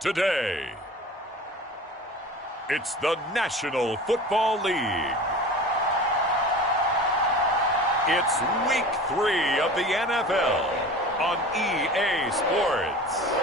Today, it's the National Football League. It's Week 3 of the NFL on EA Sports.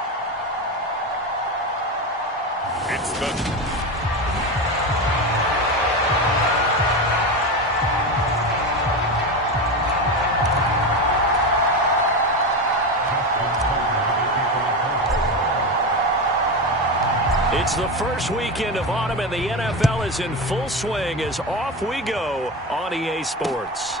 It's the first weekend of autumn, and the NFL is in full swing as off we go on EA Sports.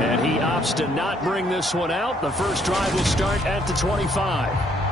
And he opts to not bring this one out. The first drive will start at the 25.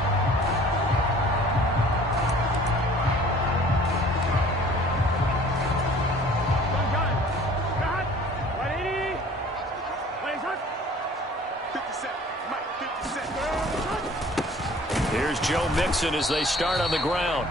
Here's Joe Mixon as they start on the ground.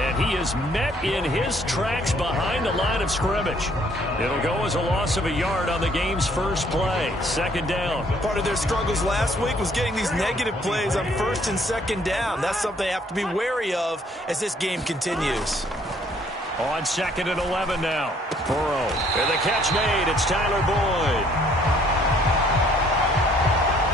And he is met in his tracks behind the line of scrimmage. It'll go as a loss of a yard on the game's first play. Second down. Part of their struggles last week was getting these negative plays on first and second down. That's something they have to be wary of as this game continues. On second and 11 now. Burrow. And the catch made. It's Tyler Boyd.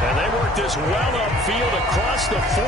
And they work this well upfield across the 45.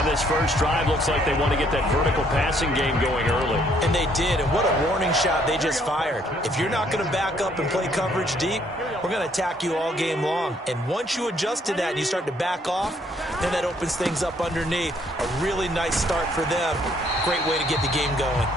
On this first drive, looks like they want to get that vertical passing game going early. And they did, and what a warning shot they just fired. If you're not going to back up and play coverage deep, we're going to attack you all game long. And once you adjust to that and you start to back off, then that opens things up underneath. A really nice start for them. Great way to get the game going.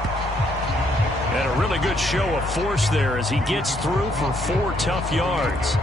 And a really good show of force there as he gets through for 4 tough yards.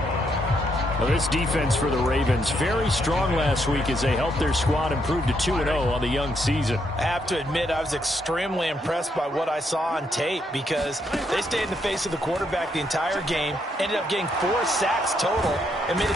Well, this defense for the Ravens, very strong last week as they helped their squad improve to 2-0 on the young season. I have to admit, I was extremely impressed by what I saw on tape because they stayed in the face of the quarterback the entire game, ended up getting 4 sacks total. And he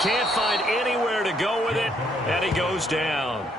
can't find anywhere to go with it, and he goes down.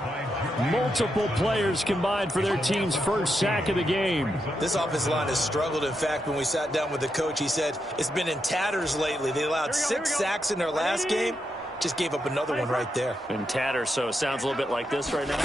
Multiple players combined for their team's first sack of the game. This offensive line has struggled. In fact, when we sat down with the coach, he said it's been in tatters lately. They allowed 6 sacks in their last game. Just gave up another one right there. In tatters, so it sounds a little bit like this right now.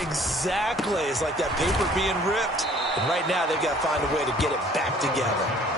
Exactly. It's like that paper being ripped. And right now, they've got to find a way to get it back together.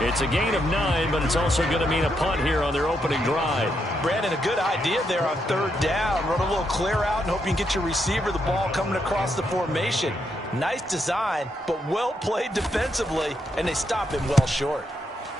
It's a gain of 9, but it's also going to mean a punt here on their opening drive. Brandon, a good idea there on third down. Run a little clear out and hope you can get your receiver the ball coming across the formation. Nice design, but well played defensively, and they stop him well short.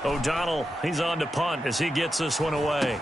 O'Donnell, he's on to punt as he gets this one away.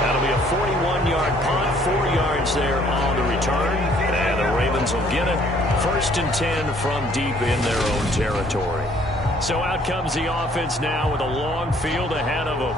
That'll be a 41-yard punt, 4 yards there on the return. And the Ravens will get it. 1st and 10 from deep in their own territory. So out comes the offense now with a long field ahead of them.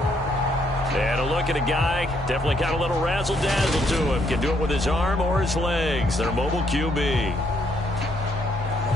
And a look at a guy, definitely got a little razzle-dazzle to him. Can do it with his arm or his legs. Their mobile QB.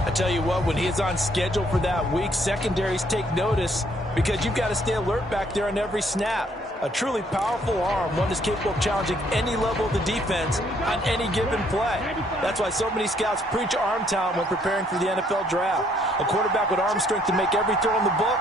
I tell you what, when he is on schedule for that week, secondaries take notice because you've got to stay alert back there on every snap. A truly powerful arm, one that's capable of challenging any level of the defense on any given play. That's why so many scouts preach arm talent when preparing for the NFL draft. A quarterback with arm strength to make every throw in the book,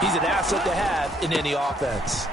he's an asset to have in any offense.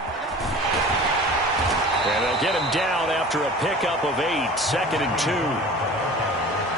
And they'll get him down after a pickup of 8, 2nd and 2.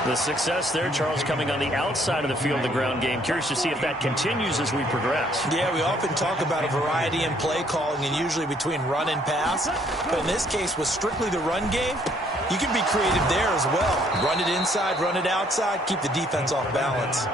The success there, Charles, coming on the outside of the field, the ground game. Curious to see if that continues as we progress. Yeah, we often talk about a variety in play calling and usually between run and pass. But in this case, with strictly the run game, you can be creative there as well. Run it inside, run it outside, keep the defense off balance.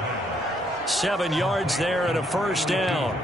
7 yards there and a 1st down.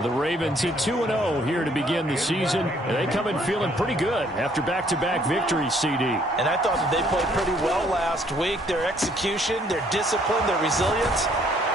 The Ravens hit 2-0 here to begin the season, and they come in feeling pretty good after back-to-back victories, CD. And I thought that they played pretty well last week. Their execution, their discipline, their resilience,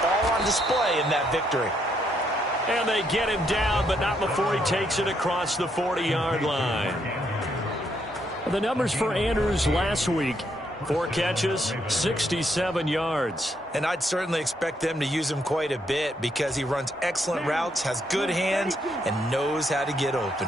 all on display in that victory. And they get him down, but not before he takes it across the 40-yard line. The numbers for Andrews last week: 4 catches, 67 yards. And I'd certainly expect them to use him quite a bit because he runs excellent routes, has good hands, and knows how to get open.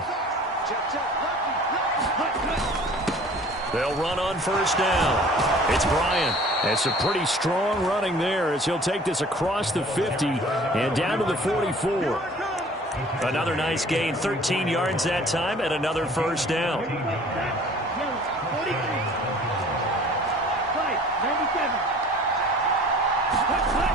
They'll run on 1st down. It's Bryant. It's a pretty strong running there as he'll take this across the 50 and down to the 44. Another nice gain, 13 yards that time, and another 1st down.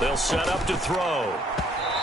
They'll set up to throw.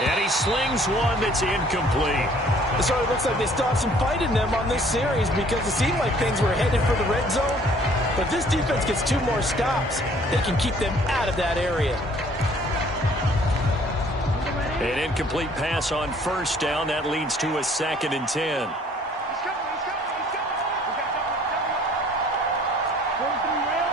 And he slings one that's incomplete. It sort of looks like they still have some fight in them on this series because it seemed like things were headed for the red zone. But this defense gets 2 more stops. They can keep them out of that area. An incomplete pass on 1st down. That leads to a 2nd and 10.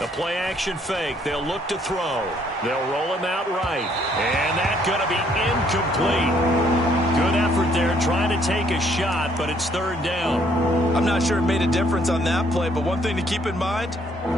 The play-action fake. They'll look to throw. They'll roll him out right. And that's going to be incomplete. Good effort there trying to take a shot, but it's 3rd down. I'm not sure it made a difference on that play, but one thing to keep in mind,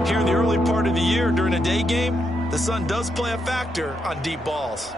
here in the early part of the year during a day game, the sun does play a factor on deep balls.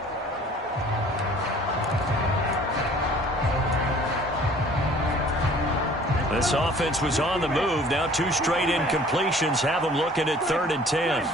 This offense was on the move. Now 2 straight incompletions have them looking at 3rd and 10.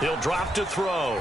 He'll drop to throw.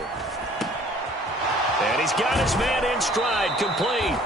And he's got his man in stride, complete.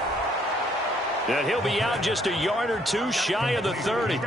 And he'll be out just a yard or 2 shy of the 30.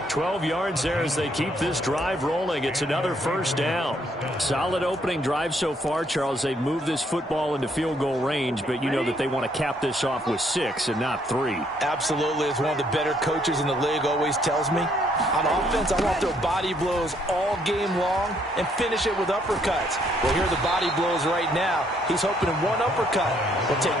12 yards there as they keep this drive rolling. It's another first down. Solid opening drive so far, Charles. They've moved this football into field goal range, but you know that they want to cap this off with 6 and not 3. Absolutely. As one of the better coaches in the league always tells me, on offense, I want to throw body blows all game long and finish it with uppercuts. Well, here are the body blows right now. He's hoping in one uppercut will take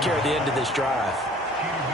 care of the end of this drive.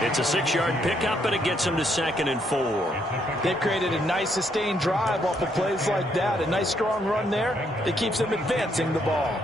It's a 6-yard pickup, and it gets him to 2nd and 4. They've created a nice sustained drive off of plays like that. A nice strong run there. It keeps them advancing the ball.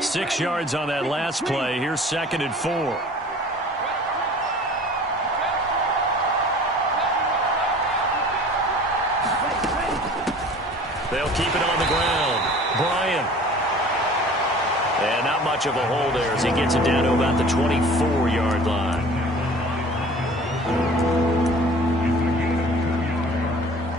6 yards on that last play. Here's 2nd and 4. They'll keep it on the ground. Bryant. And not much of a hole there as he gets it down to about the 24-yard line.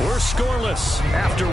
We're scoreless after 1.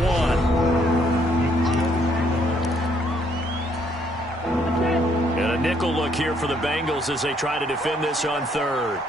And a nickel look here for the Bengals as they try to defend this on 3rd.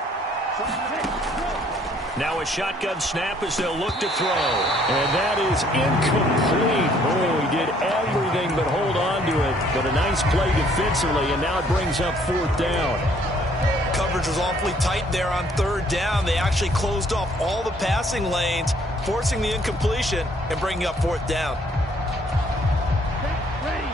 Now a shotgun snap as they'll look to throw. And that is incomplete. Oh, he did everything but hold on to it. But a nice play defensively, and now it brings up 4th down. Coverage was awfully tight there on 3rd down. They actually closed off all the passing lanes, forcing the incompletion and bringing up 4th down.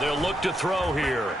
They'll look to throw here.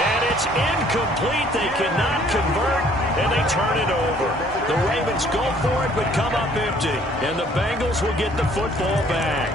And it's incomplete. They cannot convert, and they turn it over. The Ravens go for it, but come up empty. And the Bengals will get the football back.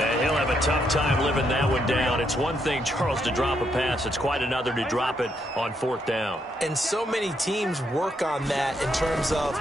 And he'll have a tough time living that one down. It's one thing, Charles, to drop a pass. It's quite another to drop it on 4th down. And so many teams work on that in terms of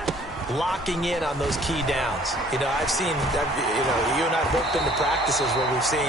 locking in on those key downs. You know, I've seen, you and I have both been to practices where we've seen,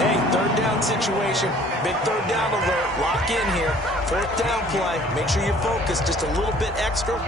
hey, 3rd down situation, big 3rd down alert, lock in here, 4th down play, make sure you focus just a little bit extra.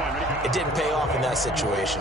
It didn't pay off in that situation.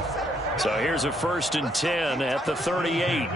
So here's a 1st and 10 at the 38.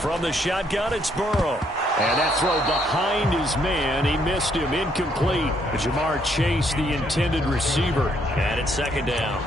From the shotgun, it's Burrow. And that throw behind his man, he missed him, incomplete. Jamar Chase, the intended receiver. And it's 2nd down.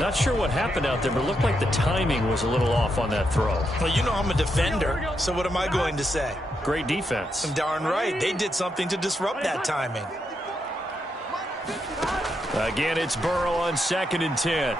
Not sure what happened out there, but it looked like the timing was a little off on that throw. Well, you know I'm a defender, so what am I going to say? Great defense. Darn right. They did something to disrupt that timing. Again, it's Burrow on 2nd and 10.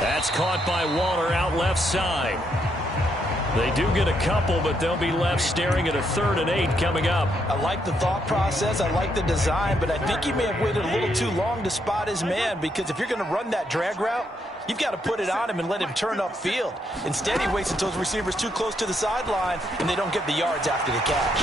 That's caught by Waller out left side. They do get a couple, but they'll be left staring at a 3rd and 8 coming up. I like the thought process. I like the design, but I think he may have waited a little too long to spot his man, because if you're going to run that drag route, you've got to put it on him and let him turn upfield. Instead, he waits until his receiver's too close to the sideline, and they don't get the yards after the catch.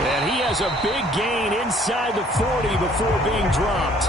And he has a big gain inside the 40 before being dropped.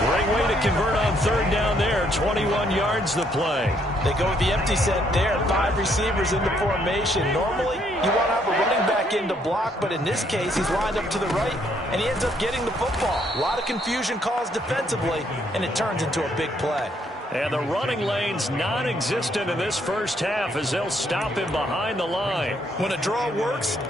Great way to convert on 3rd down there. 21 yards the play. They go with the empty set there. 5 receivers into formation. Normally, you want to have a running back in to block, but in this case, he's lined up to the right, and he ends up getting the football. A lot of confusion caused defensively, and it turns into a big play. And the running lane's non-existent in this first half as they'll stop him behind the line. When a draw works,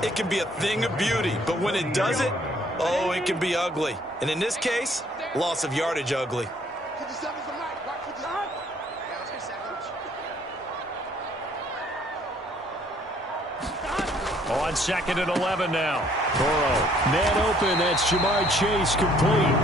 it can be a thing of beauty, but when it doesn't, oh, it can be ugly. And in this case, loss of yardage ugly. On 2nd and 11 now. Burrow, man open, that's Jamar Chase, complete.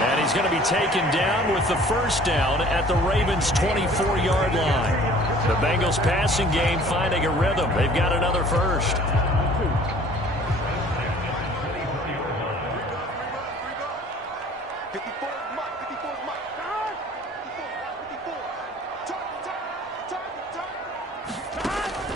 And he's going to be taken down with the 1st down at the Ravens' 24-yard line. The Bengals passing game finding a rhythm. They've got another 1st.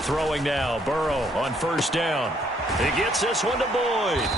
Throwing now, Burrow on first down. He gets this one to Boyd.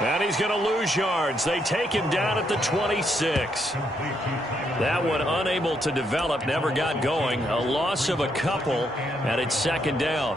And he's going to lose yards. They take him down at the 26. That one unable to develop, never got going. A loss of a couple, and it's second down.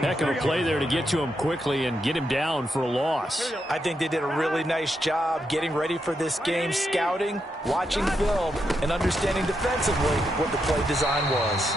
Heck of a play there to get to him quickly and get him down for a loss. I think they did a really nice job getting ready for this game, scouting, watching film, and understanding defensively what the play design was.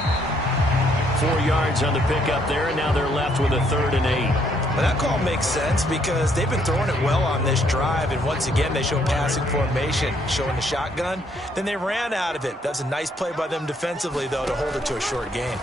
4 yards on the pickup there, and now they're left with a 3rd and 8. But that call makes sense because they've been throwing it well on this drive, and once again they show passing formation, showing the shotgun. Then they ran out of it. That's a nice play by them defensively, though, to hold it to a short gain.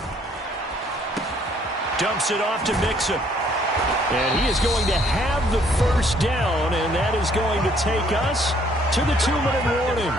Dumps it off to Mixon. And he is going to have the first down, and that is going to take us to the 2-minute warning.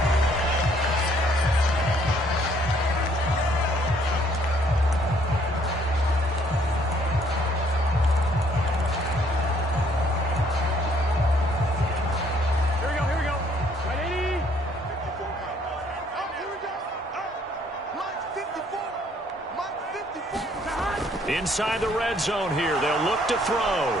Inside the red zone here. They'll look to throw.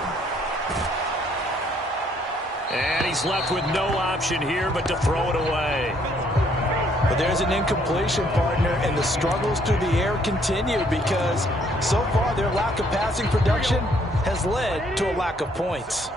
And he's left with no option here but to throw it away. But there's an incompletion, partner, and the struggles through the air continue because so far their lack of passing production has led to a lack of points.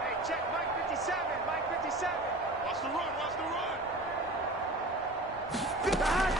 Hey, check Mike 57. Mike 57. Watch the run. Watch the run.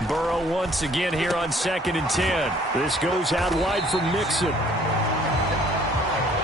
Burrow once again here on 2nd and 10. This goes out wide for Mixon.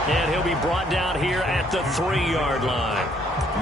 And he'll be brought down here at the 3-yard line.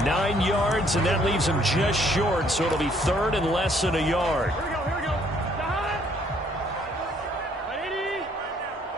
9 yards, and that leaves him just short, so it'll be 3rd and less than a yard. Here we go. Here we go. The hot. 180.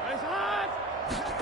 Nice hot.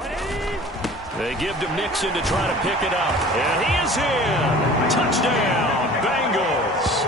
180. They give to Mixon to try to pick it up. And he is in. Touchdown, Bengals.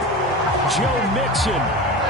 Joe Mixon,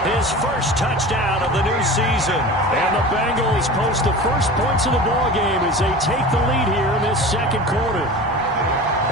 his first touchdown of the new season. And the Bengals post the first points of the ballgame as they take the lead here in this second quarter.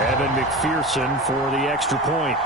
Evan McPherson for the extra point.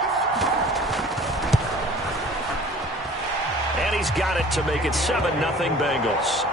And he's got it to make it 7-0 Bengals.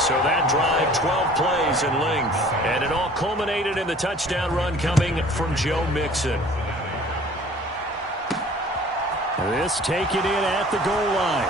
So that drive, 12 plays in length. And it all culminated in the touchdown run coming from Joe Mixon. This taken in at the goal line.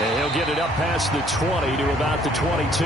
And he'll get it up past the 20 to about the 22.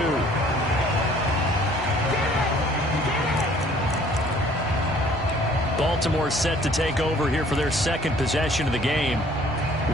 Baltimore set to take over here for their second possession of the game.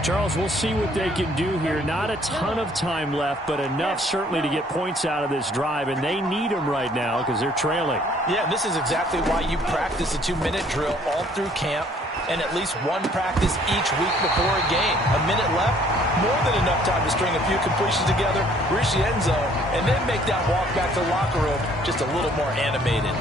Charles, we'll see what they can do here. Not a ton of time left, but enough certainly to get points out of this drive, and they need them right now because they're trailing. Yeah, this is exactly why you practice a 2-minute drill all through camp and at least one practice each week before a game. A minute left, more than enough time to string a few completions together, reach the end zone, and then make that walk back to the locker room just a little more animated.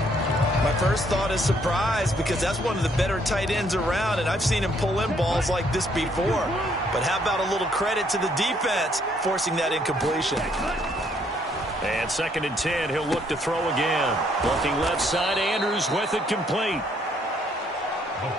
My first thought is surprise because that's one of the better tight ends around, and I've seen him pull in balls like this before. But how about a little credit to the defense forcing that incompletion? And 2nd and 10, he'll look to throw again. Looking left side, Andrews with it complete.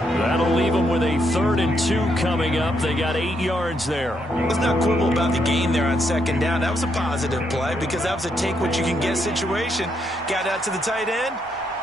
That'll leave them with a 3rd and 2 coming up. They got 8 yards there. Let's not quibble about the gain there on 2nd down. That was a positive play because that was a take-what-you-can-get situation. Got out to the tight end.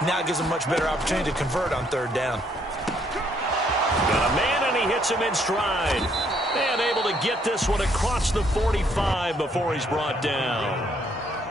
Now it gives them a much better opportunity to convert on 3rd down. Got a man, and he hits him in stride. And able to get this one across the 45 before he's brought down.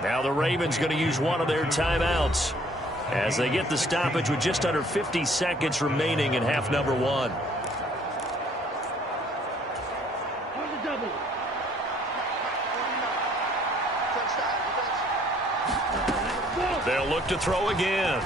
Now the Ravens going to use one of their timeouts as they get the stoppage with just under 50 seconds remaining in half number 1. They'll look to throw again.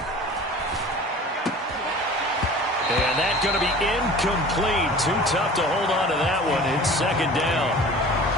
And that's going to be incomplete. Too tough to hold on to that one. It's 2nd down.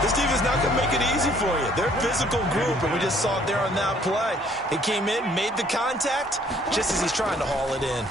This defense is not going to make it easy for you. They're a physical group, and we just saw it there on that play. He came in, made the contact, just as he's trying to haul it in.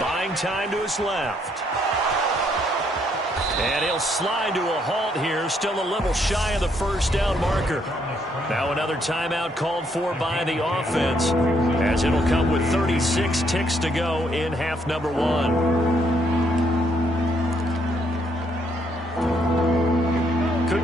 Buying time to his left. And he'll slide to a halt here. Still a little shy of the 1st down marker. Now another timeout called for by the offense, as it'll come with 36 ticks to go in half number 1.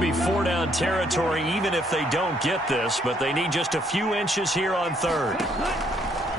to be 4-down territory even if they don't get this, but they need just a few inches here on third.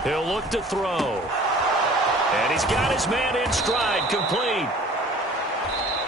He'll look to throw. And he's got his man in stride, complete.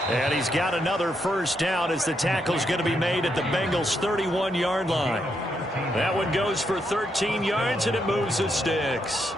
And he's got another first down as the tackle's going to be made at the Bengals' 31-yard line. That one goes for 13 yards, and it moves the sticks.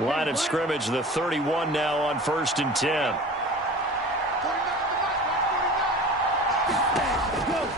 Line of scrimmage, the 31 now on 1st and 10.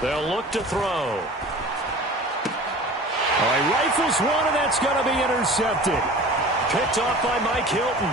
They'll look to throw. All right, rifles one, and that's going to be intercepted. Picked off by Mike Hilton.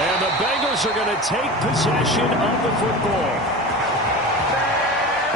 And the Bengals are going to take possession of the football.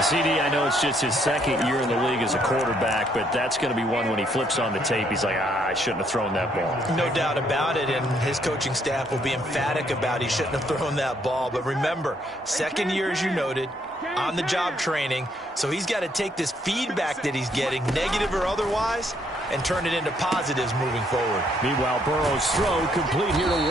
CD, I know it's just his second year in the league as a quarterback, but that's going to be one when he flips on the tape. He's like, I shouldn't have thrown that ball. No doubt about it, and his coaching staff will be emphatic about he shouldn't have thrown that ball. But remember, second year, as you noted, on-the-job training, so he's got to take this feedback that he's getting, negative or otherwise, and turn it into positives moving forward. Meanwhile, Burrow's throw complete here to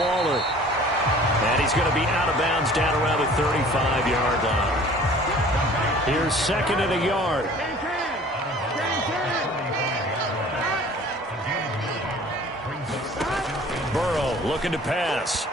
Waller. And he's going to be out of bounds down around the 35-yard line. Here's 2nd and a yard. Burrow looking to pass.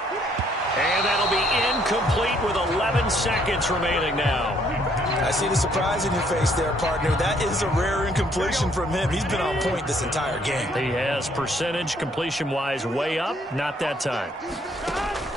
And that'll be incomplete with 11 seconds remaining now. I see the surprise in your face there, partner. That is a rare incompletion from him. He's been on point this entire game. He has percentage completion-wise way up. Not that time.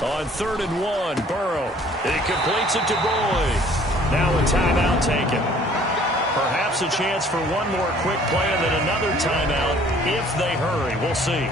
On 3rd and 1, Burrow. He completes it to Boyd. Now a timeout taken. Perhaps a chance for one more quick play and then another timeout if they hurry. We'll see. Here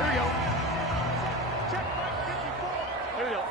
we go. Check 54. Here we go.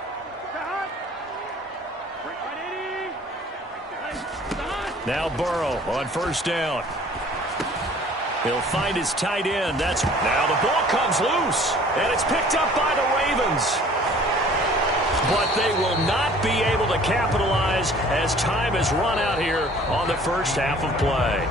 Now Burrow on 1st down. He'll find his tight end. Now the ball comes loose, and it's picked up by the Ravens. But they will not be able to capitalize as time has run out here on the first half of play.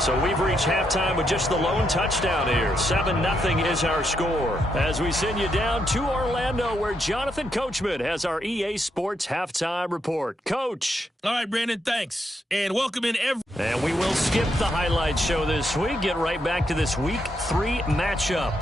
So we've reached halftime with just the lone touchdown here. 7-0 is our score. As we send you down to Orlando, where Jonathan Coachman has our EA Sports halftime report. Coach. All right, Brandon, thanks. And welcome in And we will skip the highlight show this week. Get right back to this Week 3 matchup.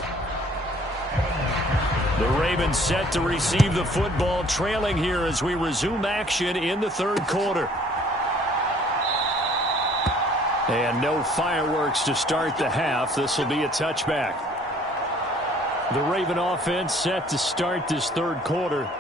The Ravens set to receive the football, trailing here as we resume action in the 3rd quarter. And no fireworks to start the half. This will be a touchback. The Raven offense set to start this 3rd quarter.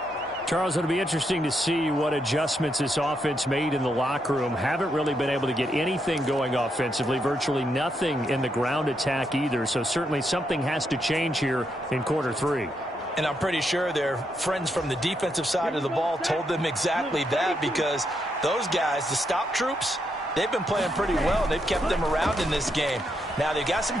Charles, it'll be interesting to see what adjustments this offense made in the locker room. Haven't really been able to get anything going offensively, virtually nothing in the ground attack either. So certainly something has to change here in quarter 3. And I'm pretty sure their friends from the defensive side of the ball told them exactly that, because those guys, the stop troops, they've been playing pretty well. They've kept them around in this game. Now they've got some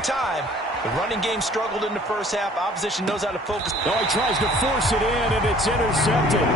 time. The running game struggled in the first half. Opposition knows how to focus. Oh, he tries to force it in, and it's intercepted.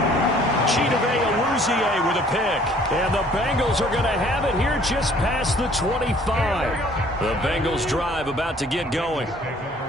Chidobe Awuzie with a pick. And the Bengals are going to have it here just past the 25. The Bengals drive about to get going.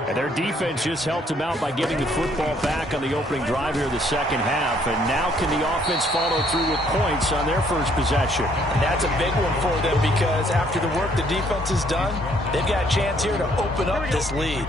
And their defense just helped them out by getting the football back on the opening drive here in the second half. And now can the offense follow through with points on their first possession? And that's a big one for them, because after the work the defense has done, they've got a chance here to open up this lead.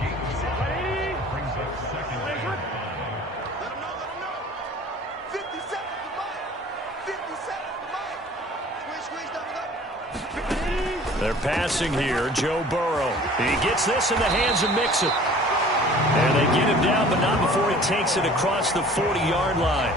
They're passing here. Joe Burrow. He gets this in the hands of Mixon. And they get him down, but not before he takes it across the 40-yard line.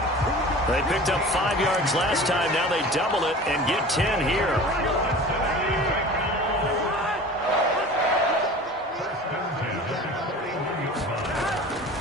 They picked up 5 yards last time. Now they double it and get 10 here.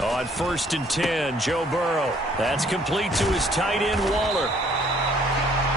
On 1st and 10, Joe Burrow. That's complete to his tight end, Waller.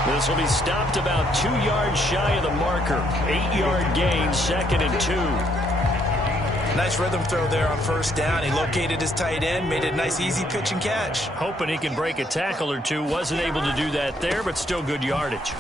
This will be stopped about 2 yards shy of the marker. 8-yard gain, 2nd and 2. Nice rhythm throw there on 1st down. He located his tight end, made it a nice, easy pitch and catch. Hoping he can break a tackle or two. Wasn't able to do that there, but still good yardage.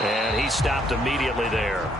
And he stopped immediately there.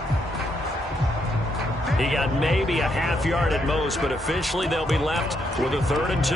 He got maybe a half yard at most, but officially they'll be left with a 3rd and 2.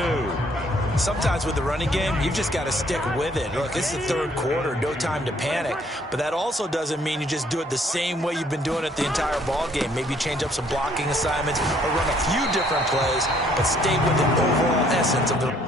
Sometimes with the running game, you've just got to stick with it. Look, it's the third quarter, no time to panic. But that also doesn't mean you just do it the same way you've been doing it the entire ball game. Maybe change up some blocking assignments or run a few different plays, but stay with the overall essence of the running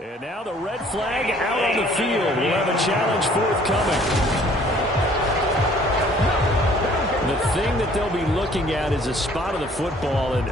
game. And now the red flag out on the field. We'll have a challenge forthcoming. The thing that they'll be looking at is a spot of the football, and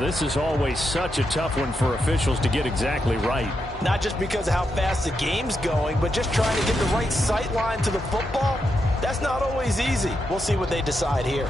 this is always such a tough one for officials to get exactly right. Not just because of how fast the game's going, but just trying to get the right sight line to the football. That's not always easy. We'll see what they decide here.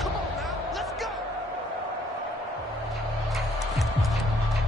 Come on now, let's go.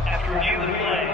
After review of the play.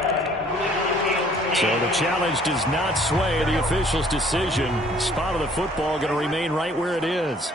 So the challenge does not sway the official's decision. Spot of the football going to remain right where it is.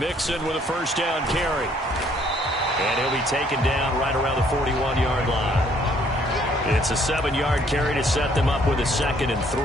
Mixon with a first down carry. And he'll be taken down right around the 41-yard line. It's a 7-yard carry to set them up with a 2nd and 3.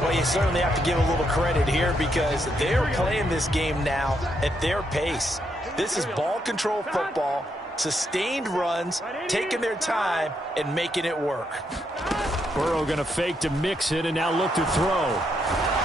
Well, you certainly have to give a little credit here because they're playing this game now at their pace. This is ball control football. Sustained runs, taking their time, and making it work. Burrow going to fake to Mixon and now look to throw.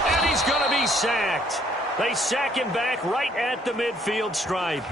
And he's going to be sacked. They sack him back right at the midfield stripe.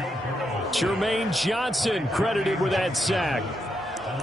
Jermaine Johnson credited with that sack.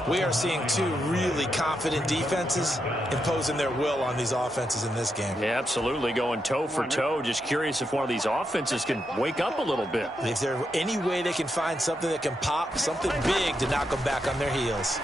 We are seeing two really confident defenses imposing their will on these offenses in this game. Yeah, absolutely, going toe for toe. Just curious if one of these offenses can wake up a little bit. Is there any way they can find something that can pop, something big to knock them back on their heels?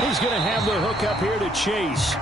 He's going to have the hook up here to Chase.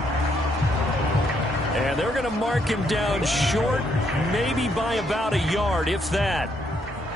And they're going to mark him down short, maybe by about a yard, if that.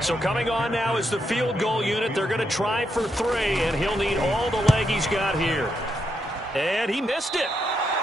So coming on now is the field goal unit. They're going to try for 3, and he'll need all the leg he's got here. And he missed it.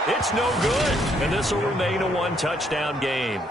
It's no good. And this will remain a 1-touchdown game.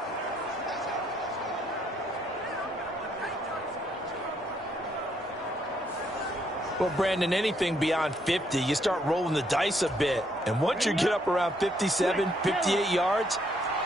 Well, Brandon, anything beyond 50, you start rolling the dice a bit. And once you get up around 57, 58 yards,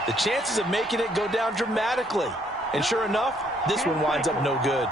the chances of making it go down dramatically. And sure enough, this one winds up no good.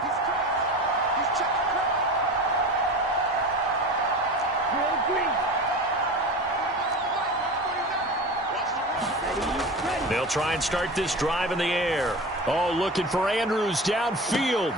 They'll try and start this drive in the air. Oh, looking for Andrews downfield.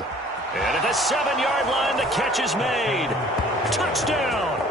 And at the 7-yard line, the catch is made. Touchdown!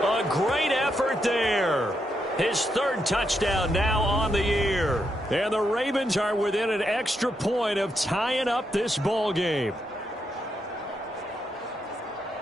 A great effort there. His 3rd touchdown now on the year. And the Ravens are within an extra point of tying up this ball game.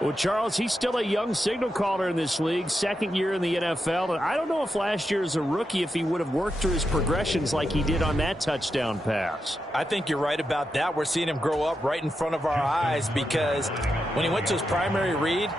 Well, Charles, he's still a young signal caller in this league, 2nd year in the NFL. And I don't know if last year as a rookie, if he would have worked through his progressions like he did on that touchdown pass. I think you're right about that. We're seeing him grow up right in front of our eyes because when he went to his primary read,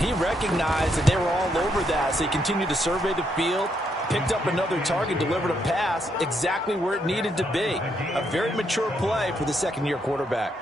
he recognized that they were all over that. So he continued to survey the field, picked up another target, delivered a pass exactly where it needed to be. A very mature play for the 2nd-year quarterback.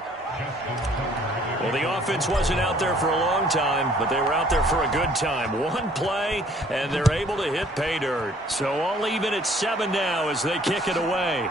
Well, the offense wasn't out there for a long time, but they were out there for a good time. One play, and they're able to hit pay dirt. So all even at 7 now as they kick it away.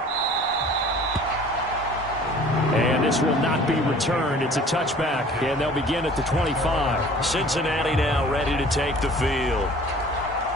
And this will not be returned. It's a touchback, and they'll begin at the 25. Cincinnati now ready to take the field.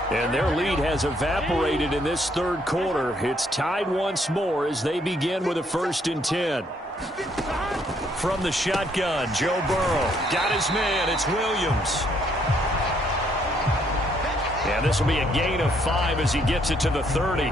And their lead has evaporated in this 3rd quarter. It's tied once more as they begin with a 1st and 10. From the shotgun, Joe Burrow got his man. It's Williams. And this will be a gain of 5 as he gets it to the 30.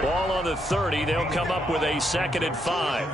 Ball on the 30. They'll come up with a 2nd and 5.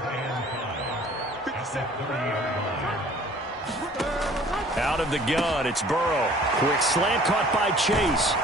Out of the gun, it's Burrow. Quick slant caught by Chase.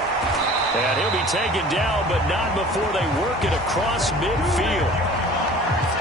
And he'll be taken down, but not before they work it across midfield.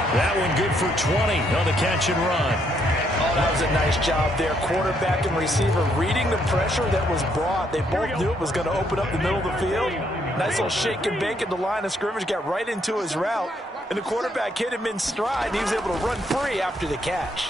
That one good for 20 on the catch and run. Oh, that was a nice job there. Quarterback and receiver reading the pressure that was brought. They both knew it was going to open up the middle of the field. Nice little shake and bake at the line of scrimmage, got right into his route. And the quarterback hit him in stride. And he was able to run free after the catch.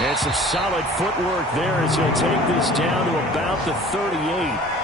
And some solid footwork there as he'll take this down to about the 38.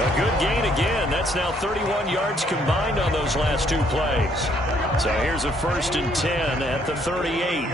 A good gain again. That's now 31 yards combined on those last two plays. So here's a 1st and 10 at the 38.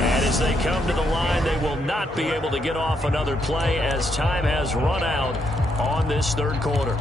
And as they come to the line, they will not be able to get off another play as time has run out on this third quarter.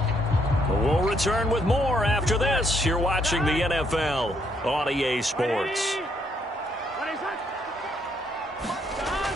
We'll return with more after this. You're watching the NFL on EA Sports.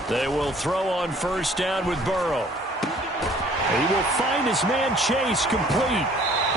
They will throw on 1st down with Burrow. He will find his man Chase complete.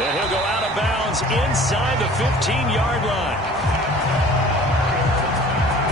And he'll go out of bounds inside the 15-yard line.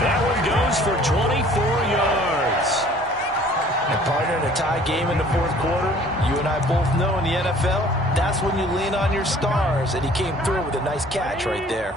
That one goes for 24 yards. And partner, in a tie game in the fourth quarter, you and I both know in the NFL, that's when you lean on your stars. And he came through with a nice catch right there.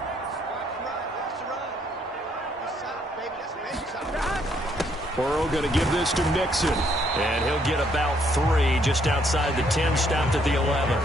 Burrow going to give this to Mixon. And he'll get about 3 just outside the 10, stopped at the 11.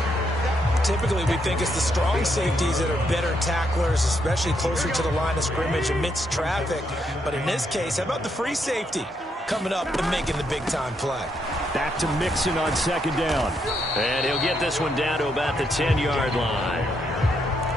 Typically, we think it's the strong safeties that are better tacklers, especially closer to the line of scrimmage amidst traffic. But in this case, how about the free safety coming up and making the big-time play? Back to Mixon on 2nd down. And he'll get this one down to about the 10-yard line.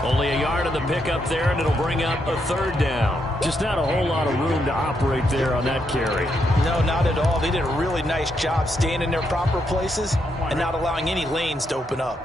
Only a yard on the pickup there, and it'll bring up a 3rd down. Just not a whole lot of room to operate there on that carry. No, not at all. They did a really nice job staying in their proper places and not allowing any lanes to open up.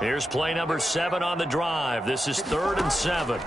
Here's play number 7 on the drive. This is 3rd and 7.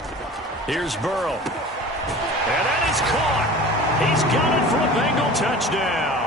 Here's Burrow. And that is caught. He's got it for a Bengal touchdown.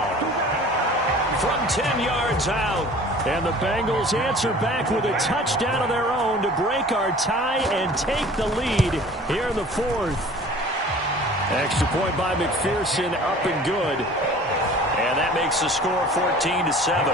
From 10 yards out. And the Bengals answer back with a touchdown of their own to break our tie and take the lead here in the 4th. Extra point by McPherson, up and good. And that makes the score 14-7.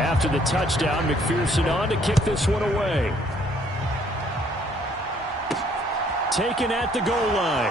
After the touchdown, McPherson on to kick this one away. Taken at the goal line.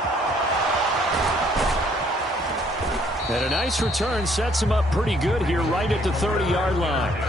And a nice return sets him up pretty good here right at the 30-yard line.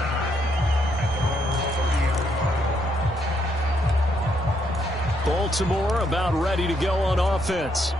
Baltimore about ready to go on offense.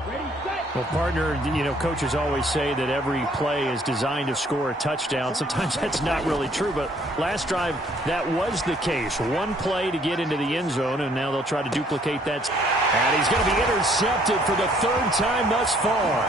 Well, partner, you know, coaches always say that every play is designed to score a touchdown. Sometimes that's not really true, but last drive, that was the case. One play to get into the end zone, and now they'll try to duplicate that. And he's going to be intercepted for the 3rd time thus far.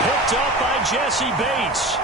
Picked up by Jesse Bates.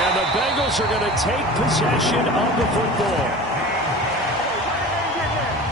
And the Bengals are going to take possession of the football.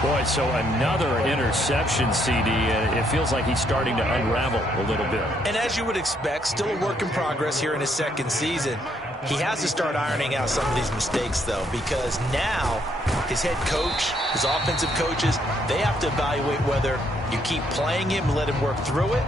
Boy, so another interception, CD. It feels like he's starting to unravel a little bit. And as you would expect, still a work in progress here in his 2nd season. He has to start ironing out some of these mistakes, though, because now his head coach, his offensive coaches, they have to evaluate whether you keep playing him and let him work through it,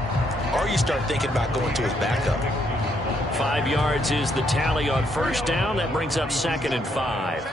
or you start thinking about going to his backup. 5 yards is the tally on 1st down. That brings up 2nd and 5.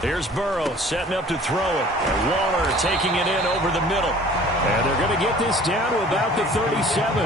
Here's Burrow setting up to throw it. And Waller taking it in over the middle. And they're going to get this down to about the 37.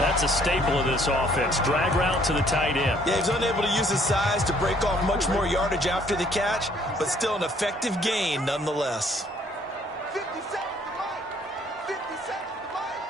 That's a staple of this offense. Drag route to the tight end. Yeah, he's unable to use his size to break off much more yardage after the catch, but still an effective gain nonetheless. 50 seconds to Mike. 50 seconds to Mike.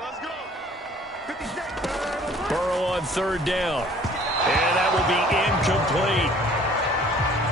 Let's go. 50 seconds. Burrow on 3rd down. And that will be incomplete.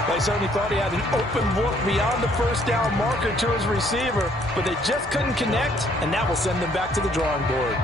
They certainly thought he had an open look beyond the first down marker to his receiver, but they just couldn't connect, and that will send them back to the drawing board.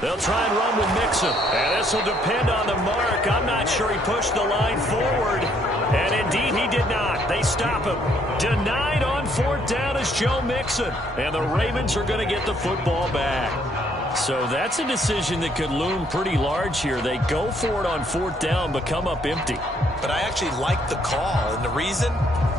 They'll try and run with Mixon. And this will depend on the mark. I'm not sure he pushed the line forward. And indeed, he did not. They stop him. Denied on fourth down is Joe Mixon. And the Ravens are going to get the football back. So that's a decision that could loom pretty large here. They go for it on fourth down, but come up empty. But I actually like the call. And the reason?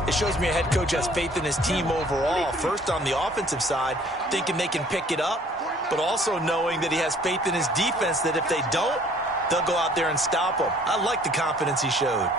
It shows me a head coach has faith in his team overall. First, on the offensive side, thinking they can pick it up, but also knowing that he has faith in his defense that if they don't, they'll go out there and stop him. I like the confidence he showed.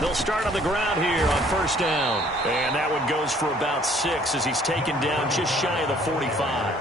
They'll start on the ground here on first down. And that one goes for about 6 as he's taken down just shy of the 45.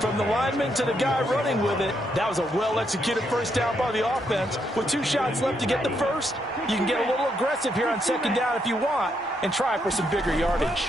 From the lineman to the guy running with it, that was a well-executed first down by the offense. With 2 shots left to get the first, you can get a little aggressive here on second down if you want and try for some bigger yardage.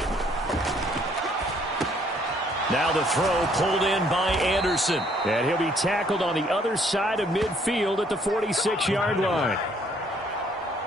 Now the throw pulled in by Anderson. And he'll be tackled on the other side of midfield at the 46-yard line.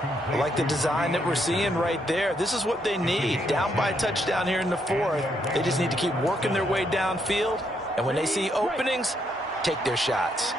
I like the design that we're seeing right there. This is what they need. Down by a touchdown here in the fourth. They just need to keep working their way downfield. And when they see openings, take their shots.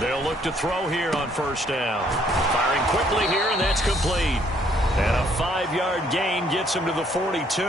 They'll look to throw here on first down. Firing quickly here, and that's complete. And a 5-yard gain gets him to the 42.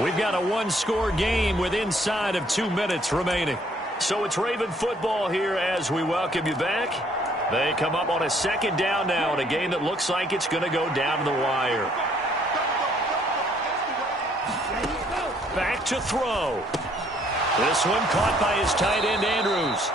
We've got a one-score game with inside of 2 minutes remaining. So it's Raven football here as we welcome you back. They come up on a second down now in a game that looks like it's going to go down to the wire. Back to throw. This one caught by his tight end, Andrews.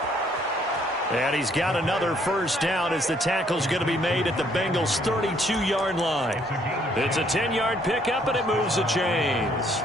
And he's got another first down as the tackle's going to be made at the Bengals' 32-yard line. It's a 10-yard pickup, and it moves the chains.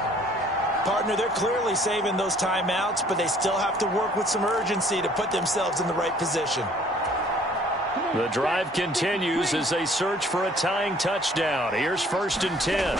Partner, they're clearly saving those timeouts, but they still have to work with some urgency to put themselves in the right position. The drive continues as they search for a tying touchdown. Here's first and 10.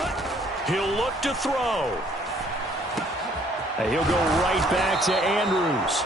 He'll look to throw. And he'll go right back to Andrews.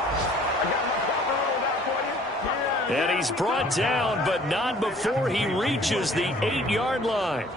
And he's brought down, but not before he reaches the 8-yard line.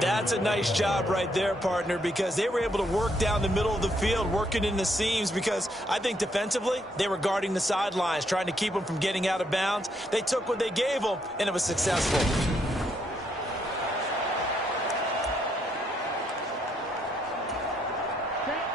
That's a nice job right there, partner, because they were able to work down the middle of the field, working in the seams, because I think defensively they were guarding the sidelines, trying to keep them from getting out of bounds. They took what they gave them, and it was successful.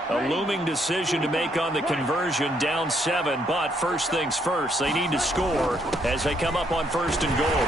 A looming decision to make on the conversion, down 7, but first things first, they need to score as they come up on first and goal.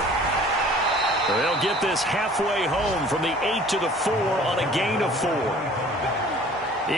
They'll get this halfway home from the 8 to the 4 on a gain of 4.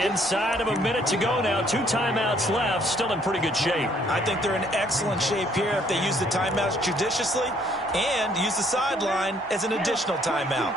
Inside of a minute to go now, 2 timeouts left, still in pretty good shape. I think they're in excellent shape here if they use the timeouts judiciously and use the sideline as an additional timeout.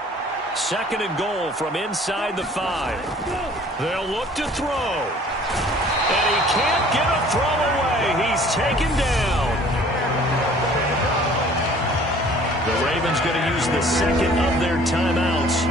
Second and goal from inside the 5. They'll look to throw. And he can't get a throw away. He's taken down. The Ravens going to use the second of their timeouts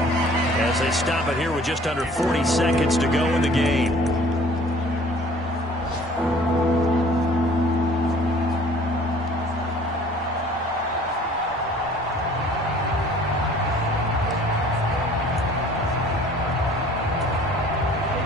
as they stop it here with just under 40 seconds to go in the game.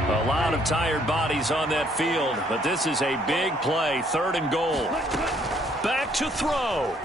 A lot of tired bodies on that field, but this is a big play. Third and goal. Back to throw.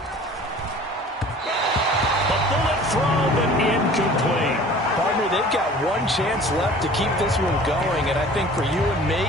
A bullet throw, but incomplete. Partner, they've got one chance left to keep this one going, and I think for you and me,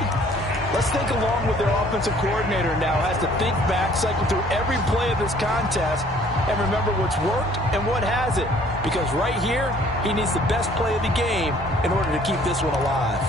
let's think along with their offensive coordinator now. Has to think back, cycle through every play of this contest, and remember what's worked and what hasn't. Because right here, he needs the best play of the game in order to keep this one alive.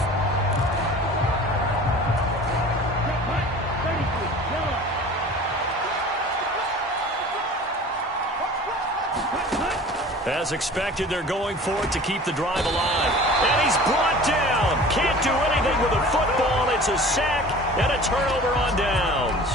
As expected, they're going for it to keep the drive alive. And he's brought down. Can't do anything with a football. It's a sack and a turnover on downs.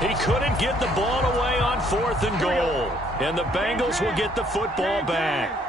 He couldn't get the ball away on 4th and goal. And the Bengals will get the football back.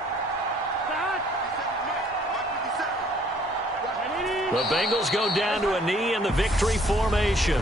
The Bengals go down to a knee in the victory formation.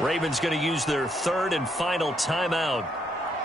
Ravens going to use their 3rd and final timeout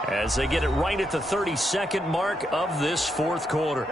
as they get it right at the 32nd mark of this 4th quarter.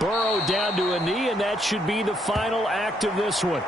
Burrow down to a knee, and that should be the final act of this one.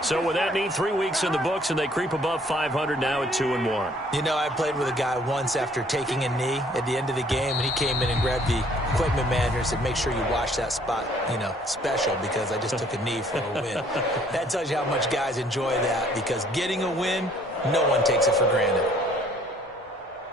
So with that knee, 3 weeks in the books, and they creep above 500 now at 2-1. You know, I played with a guy once after taking a knee at the end of the game, and he came in and grabbed the equipment manager and said, make sure you wash that spot, special, because I just took a knee for a win. That tells you how much guys enjoy that, because getting a win, no one takes it for granted.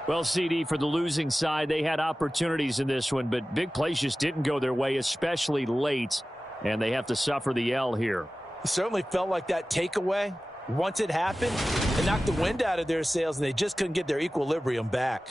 Well, CD, for the losing side, they had opportunities in this one, but big plays just didn't go their way, especially late, and they have to suffer the L here. It certainly felt like that takeaway, once it happened, it knocked the wind out of their sails, and they just couldn't get their equilibrium back.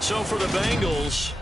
So for the Bengals,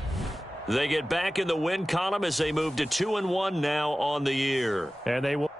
they get back in the win column as they move to 2-1 now on the year. And they will